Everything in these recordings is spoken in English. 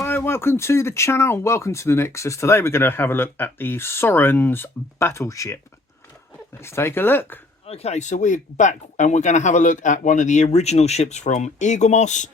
Hi, welcome to the channel. Welcome to the Nexus. Today we're going to have a look at the Soren's battleship. Let's take a look. Okay, so we're back and we're going to have a look at one of the original ships from Eaglemoss.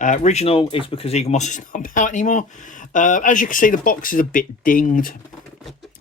Original is because Eaglemoss is not about anymore. As you can see, the box is a bit dinged.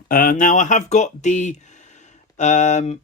Now I have got the a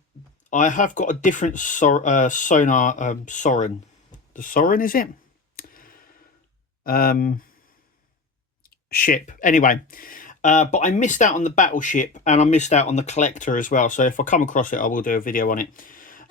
different sonar Soren. The Soren, is it? Ship anyway, but I missed out on the battleship and I missed out on the collector as well, so if I come across it I will do a video on it.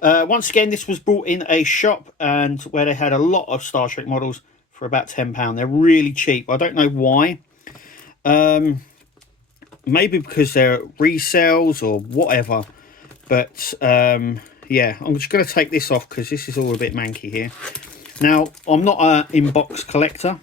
Once again, this was bought in a shop and where they had a lot of Star Trek models for about £10. They're really cheap. I don't know why. Maybe because they're resales or whatever, but yeah, I'm just going to take this off because this is all a bit manky here. Now, I'm not an in-box collector,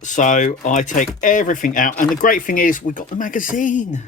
so I take everything out, and the great thing is we got the magazine.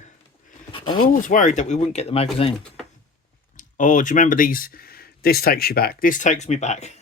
I was always worried that we wouldn't get the magazine. Oh, do you remember these? This takes you back. This takes me back.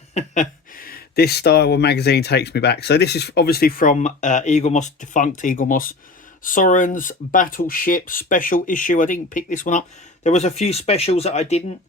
This style of magazine takes me back. So this is obviously from Eaglemoss, defunct Eaglemoss. Soren's Battleship special issue. I didn't pick this one up. There was a few specials that I didn't.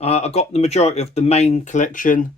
I got the majority of the main collection,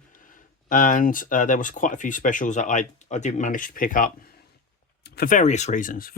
and there was quite a few specials that I didn't manage to pick up for various reasons.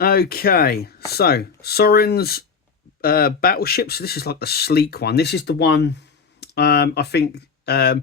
Okay, so Soren's battleship. So this is like the sleek one. This is the one, I think the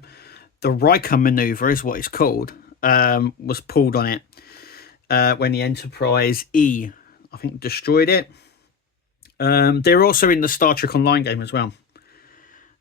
Riker maneuver is what it's called, was pulled on it when the Enterprise E, I think, destroyed it. They're also in the Star Trek Online game as well,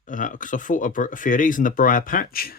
because I fought a few of these in the Briar Patch.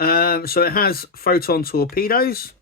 So it has photon torpedoes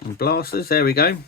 and blasters. There we go.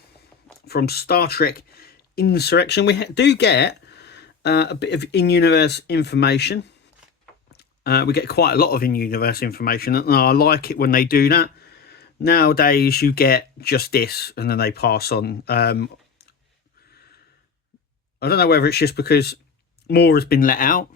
From Star Trek Insurrection, we do get a bit of in-universe information. We get quite a lot of in-universe information, and I like it when they do that. Nowadays, you get just this, and then they pass on. I don't know whether it's just because more has been let out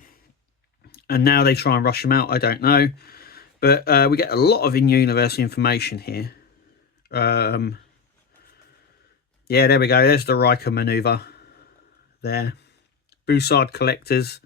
and now they try and rush them out. I don't know. But we get a lot of in-universe information here. Yeah, there we go. There's the Riker maneuver there. Bussard collectors.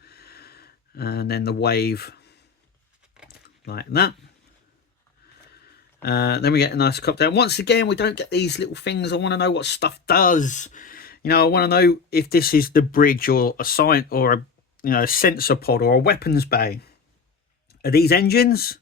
And then the wave like that. Then we get a nice cop down. Once again, we don't get these little things. I want to know what stuff does. You know, I want to know if this is the bridge or a sign or a, you know, a sensor pod or a weapons bay. Are these engines?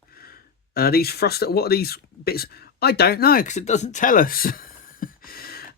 Are these thruster? What are these bits? I don't know because it doesn't tell us.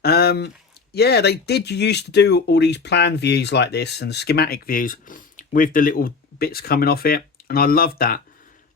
Yeah, they did used to do all these plan views like this and schematic views with the little bits coming off it, and I loved that.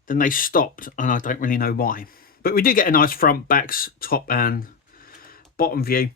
Then they stopped, and I don't really know why. But we do get a nice front, backs, top, and bottom view.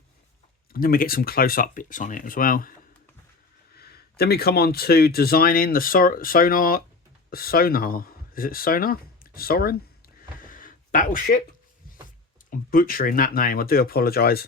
And then we get some close-up bits on it as well. Then we come on to designing the sonar. Is it sonar? Soren? Battleship? I'm butchering that name. I do apologise.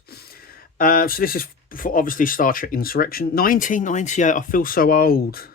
So this is for obviously Star Trek Insurrection. 1998. I feel so old.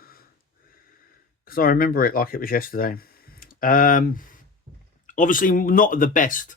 Because I remember it like it was yesterday. Obviously not the best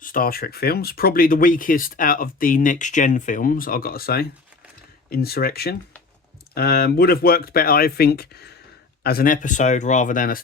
Star Trek films, probably the weakest out of the next gen films, I've got to say. Insurrection would have worked better, I think, as an episode rather than a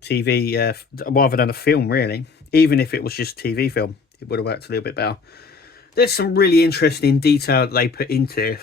TV, rather than a film, really. Even if it was just a TV film, it would have worked a little bit better. There's some really interesting detail that they put into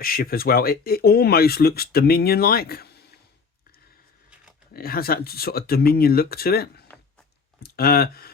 ship as well. It almost looks Dominion-like. It has that sort of Dominion look to it.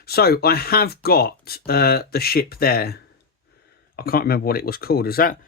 So I have got the ship there. I can't remember what it was called. Was that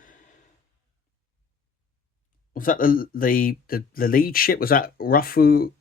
the lead ship? Was that Ratu's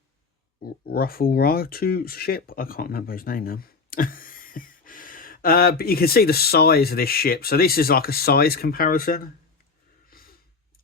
ship? I can't remember his name now. But you can see the size of this ship. So this is like a size comparison,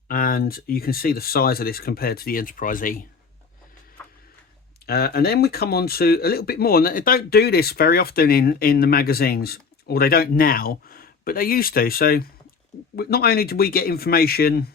and you can see the size of this compared to the Enterprise E. And then we come on to a little bit more, and they don't do this very often in the magazines, or they don't now, but they used to. So not only do we get information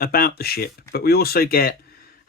about the ship, but we also get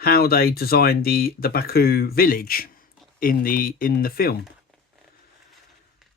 how they designed the Baku village in the film.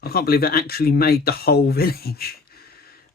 I can't believe they actually made the whole village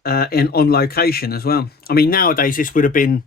on location as well. I mean, nowadays this would have been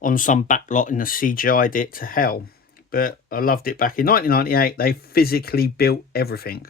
on some back lot and the CGI'd it to hell, but I loved it back in 1998. They physically built everything,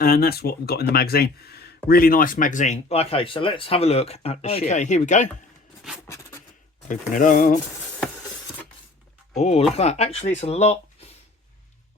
and that's what we got in the magazine. Really nice magazine. Okay, so let's have a look at the ship. Okay, here we go. Open it up. Oh, look at that. Actually, it's a lot.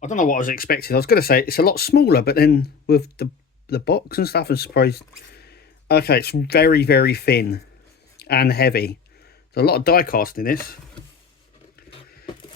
I don't know what I was expecting. I was going to say it's a lot smaller, but then with the box and stuff, I'm surprised. Okay, it's very, very thin and heavy. There's a lot of die cast in this.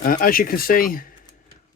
As you can see,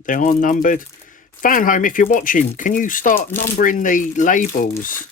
they are numbered. Fan home, if you're watching, can you start numbering the labels?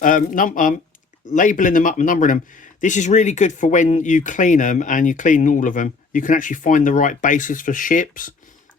Labeling them up and numbering them. This is really good for when you clean them, and you clean all of them. You can actually find the right bases for ships,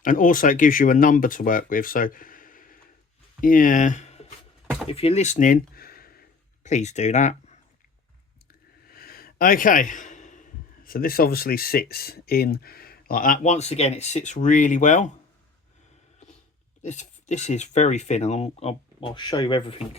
and also it gives you a number to work with. So yeah, if you're listening, please do that. Okay, so this obviously sits in like that. Once again, it sits really well. This is very thin, and I'll show you everything.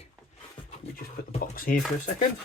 Let me just put the box here for a second.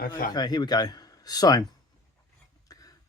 Okay, here we go. So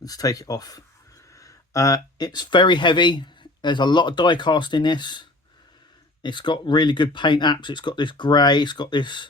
let's take it off. It's very heavy. There's a lot of die cast in this. It's got really good paint apps. It's got this grey. It's got this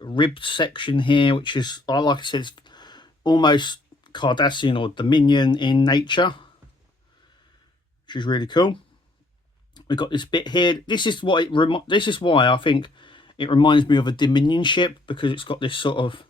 ribbed section here, which is, like I said, it's almost Cardassian or Dominion in nature, which is really cool. We've got this bit here. This is what this is why I think it reminds me of a Dominion ship, because it's got this sort of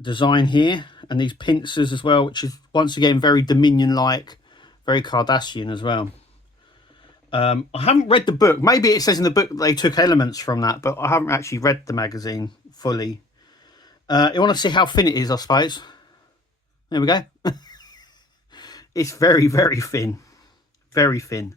design here, and these pincers as well, which is once again very Dominion-like, very Cardassian as well. I haven't read the book. Maybe it says in the book that they took elements from that, but I haven't actually read the magazine fully. You want to see how thin it is, I suppose. There we go. It's very, very thin. Very thin.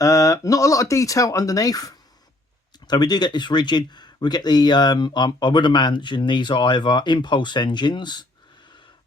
Not a lot of detail underneath. So we do get this rigid. We get the, I would imagine these are either impulse engines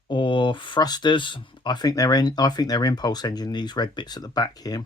or thrusters. I think they're impulse engine, these red bits at the back here.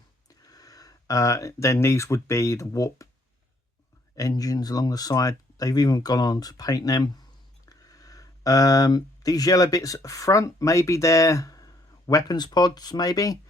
Then these would be the warp engines along the side. They've even gone on to paint them. These yellow bits at the front, maybe they're weapons pods, maybe.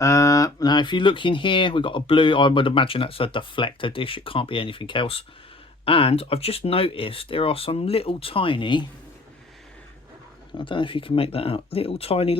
Now if you look in here, we've got a blue. I would imagine that's a deflector dish. It can't be anything else. And I've just noticed there are some little tiny, I don't know if you can make that out, little tiny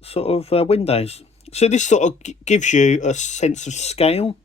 sort of windows. So this sort of gives you a sense of scale.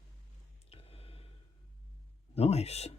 Nice.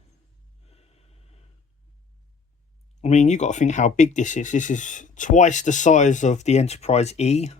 I mean, you've got to think how big this is. This is twice the size of the Enterprise E.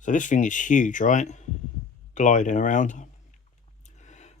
So this thing is huge, right? Gliding around.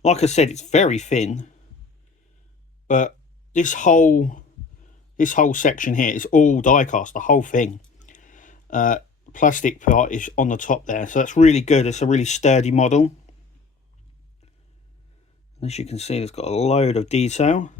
Like I said, it's very thin. But this whole section here is all die cast, the whole thing. Plastic part is on the top there, so that's really good. It's a really sturdy model. As you can see, it's got a load of detail.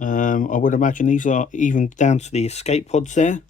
I would imagine these are even down to the escape pods there.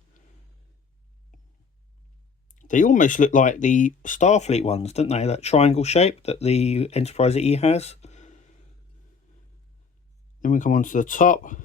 They almost look like the Starfleet ones, don't they? That triangle shape that the Enterprise E has. Then we come on to the top.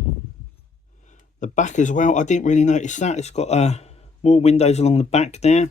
The back as well, I didn't really notice that. It's got more windows along the back there.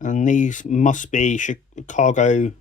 And these must be cargo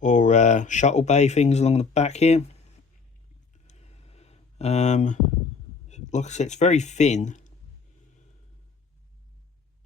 or shuttle bay things along the back here. Like I said, it's very thin.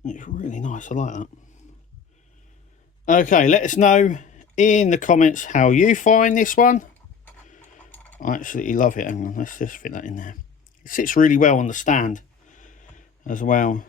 It's really nice, I like that. Okay, let us know in the comments how you find this one. I absolutely love it. Hang on, let's just fit that in there. It sits really well on the stand as well.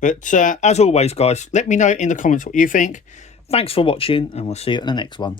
But as always, guys, let me know in the comments what you think. Thanks for watching, and we'll see you in the next one.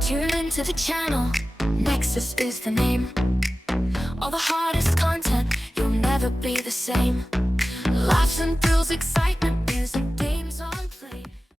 Tune into the channel, Nexus is the name. All the hardest content, you'll never be the same. Laughs and thrills, excitement.